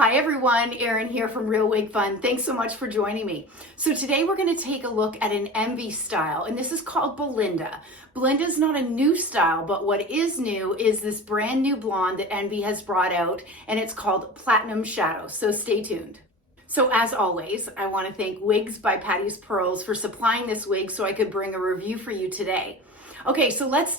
Hi everyone, Erin here from Real Wig Fun. Thanks so much for joining me. So today we're going to take a look at an Envy style, and this is called Belinda. Belinda is not a new style, but what is new is this brand new blonde that Envy has brought out, and it's called Platinum Shadow. So stay tuned. So as always, I want to thank Wigs by Patty's Pearls for supplying this wig so I could bring a review for you today. Okay, so let's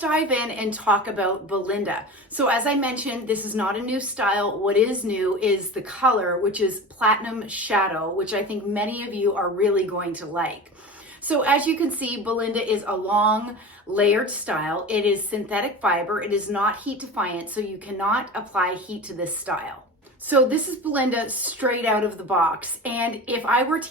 dive in and talk about Belinda. So as I mentioned, this is not a new style. What is new is the color, which is Platinum Shadow, which I think many of you are really going to like. So as you can see, Belinda is a long layered style. It is synthetic fiber. It is not heat defiant, so you cannot apply heat to this style. So this is Belinda straight out of the box. And if I were to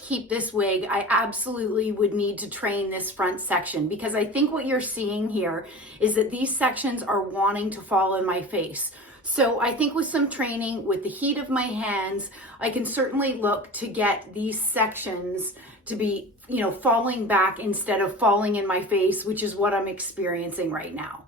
keep this wig, I absolutely would need to train this front section, because I think what you're seeing here is that these sections are wanting to fall in my face. So I think with some training, with the heat of my hands, I can certainly look to get these sections to be, falling back instead of falling in my face, which is what I'm experiencing right now.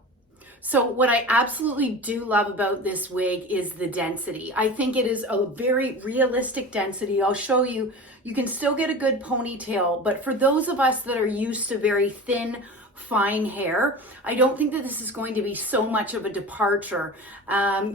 So what I absolutely do love about this wig is the density. I think it is a very realistic density. I'll show you, you can still get a good ponytail, but for those of us that are used to very thin, fine hair, I don't think that this is going to be so much of a departure,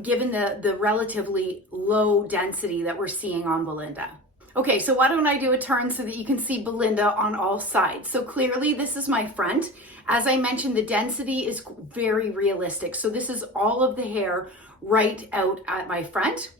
given the relatively low density that we're seeing on Belinda. Okay, so why don't I do a turn so that you can see Belinda on all sides. So clearly this is my front. As I mentioned, the density is very realistic. So this is all of the hair right out at my front.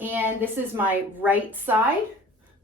And this is my right side.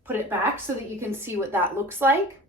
Put it back so that you can see what that looks like.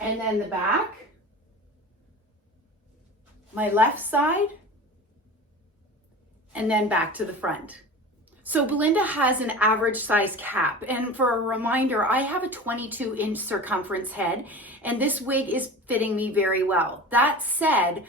And then the back. My left side. And then back to the front. So Belinda has an average size cap, and for a reminder, I have a 22-inch circumference head, and this wig is fitting me very well. That said,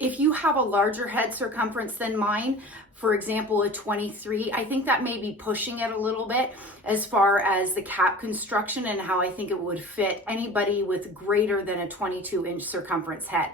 if you have a larger head circumference than mine, for example, a 23, I think that may be pushing it a little bit as far as the cap construction and how I think it would fit anybody with greater than a 22-inch circumference head.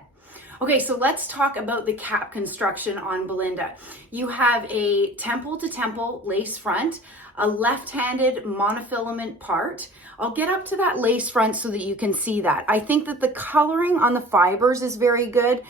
Okay, so let's talk about the cap construction on Belinda. You have a temple to temple lace front, a left-handed monofilament part. I'll get up to that lace front so that you can see that. I think that the coloring on the fibers is very good.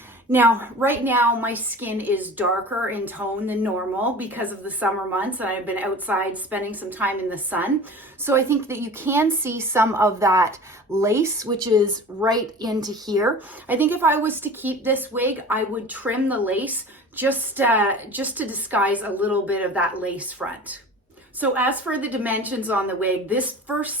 Now, right now, my skin is darker in tone than normal because of the summer months, and I've been outside spending some time in the sun. So I think that you can see some of that lace, which is right into here. I think if I was to keep this wig, I would trim the lace just to disguise a little bit of that lace front. So as for the dimensions on the wig, this first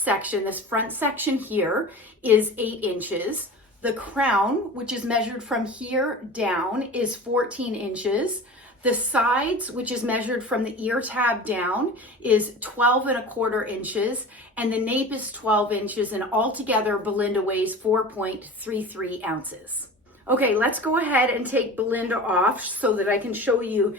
section, this front section here, is 8 inches. The crown, which is measured from here down, is 14 inches. The sides, which is measured from the ear tab down, is 12¼ inches. And the nape is 12 inches. And altogether, Belinda weighs 4.33 ounces. Okay, let's go ahead and take Belinda off so that I can show you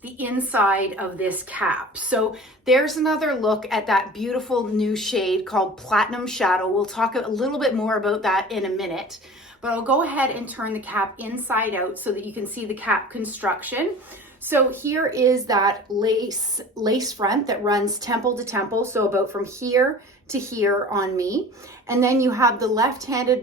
the inside of this cap. So there's another look at that beautiful new shade called Platinum Shadow. We'll talk a little bit more about that in a minute. But I'll go ahead and turn the cap inside out so that you can see the cap construction. So here is that lace front that runs temple to temple, so about from here to here on me. And then you have the left-handed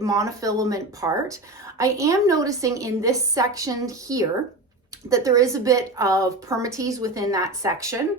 monofilament part. I am noticing in this section here that there is a bit of permatease within that section.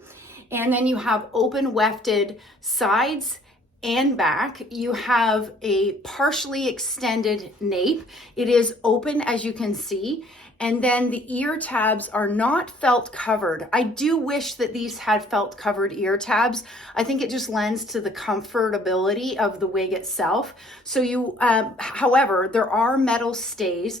And then you have open wefted sides and back. You have a partially extended nape. It is open, as you can see. And then the ear tabs are not felt covered. I do wish that these had felt covered ear tabs. I think it just lends to the comfortability of the wig itself. So you, however, there are metal stays,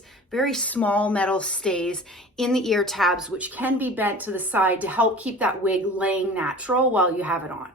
very small metal stays in the ear tabs, which can be bent to the side to help keep that wig laying natural while you have it on.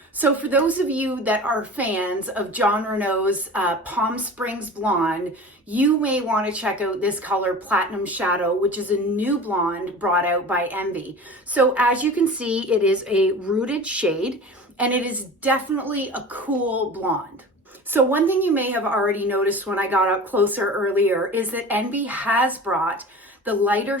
So for those of you that are fans of Jon Renau's Palm Springs Blonde, you may want to check out this color Platinum Shadow, which is a new blonde brought out by Envy. So as you can see, it is a rooted shade, and it is definitely a cool blonde. So one thing you may have already noticed when I got up closer earlier is that Envy has brought the lighter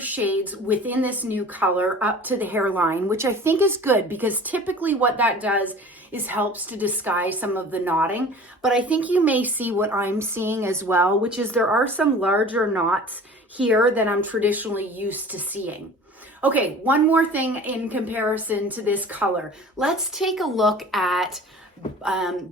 shades within this new color up to the hairline, which I think is good because typically what that does is helps to disguise some of the knotting. But I think you may see what I'm seeing as well, which is there are some larger knots here than I'm traditionally used to seeing. Okay, one more thing in comparison to this color. Let's take a look at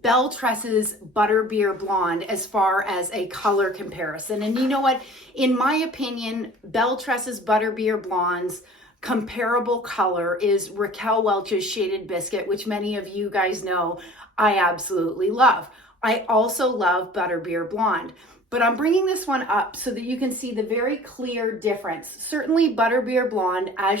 Belle Tress's Butterbeer Blonde as far as a color comparison. And you know what? In my opinion, Belle Tress's Butterbeer Blonde's comparable color is Raquel Welch's Shaded Biscuit, which many of you guys know I absolutely love. I also love Butterbeer Blonde. But I'm bringing this one up so that you can see the very clear difference. Certainly Butterbeer Blonde, as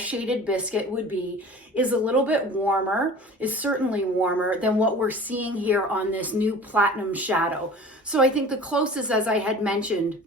Shaded Biscuit would be, is a little bit warmer, is certainly warmer than what we're seeing here on this new Platinum Shadow. So I think the closest, as I had mentioned,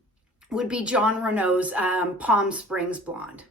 would be Jon Renau's Palm Springs Blonde.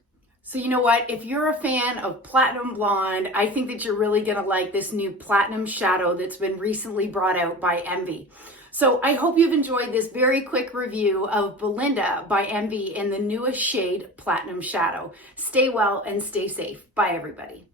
So you know what, if you're a fan of Platinum Blonde, I think that you're really gonna like this new Platinum Shadow that's been recently brought out by Envy. So I hope you've enjoyed this very quick review of Belinda by Envy in the newest shade, Platinum Shadow. Stay well and stay safe. Bye, everybody.